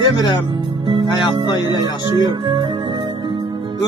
demirəm, həyatda elə yaşayım.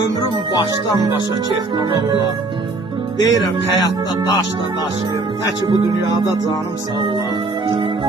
Ömrüm başdan başa keflamaq olar. Deyirəm, həyatda daş da daşıyım, təki bu dünyada canım sağ olar.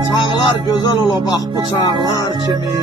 Çağlar gözəl ola, bax bu çağlar kimi,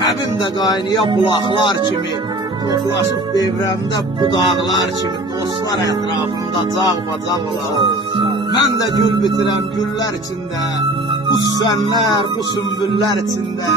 təbim də qaynaya bulaqlar kimi, toplaşıb devrəmdə budaqlar kimi, dostlar ətrafında cağ-bacaq olar. Mən də gül bitirəm güllər içində, bu süsənlər, bu sümbüllər içində,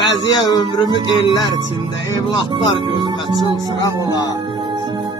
bəziyə ömrümü ellər içində, evlatlar gözümə çılçıraq olar.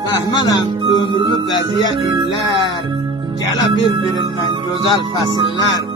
Məhmənəm ömrümü bəziyə illər, gələ bir-birindən gözəl fəsillər,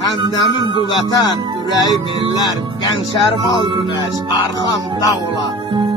həmdəmin bu vətən, ürəyim ellər, qənşərmal günəş, arxam dağ ola.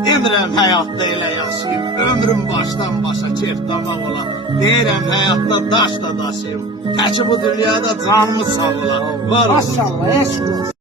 Demirəm, həyatda elə yaşayım, ömrüm başdan başa kef damaq ola. Deyirəm, həyatda daş da daşıyım, təki bu dünyada canımı sağ ola. Var olsun. Maşallah, eşq olsun.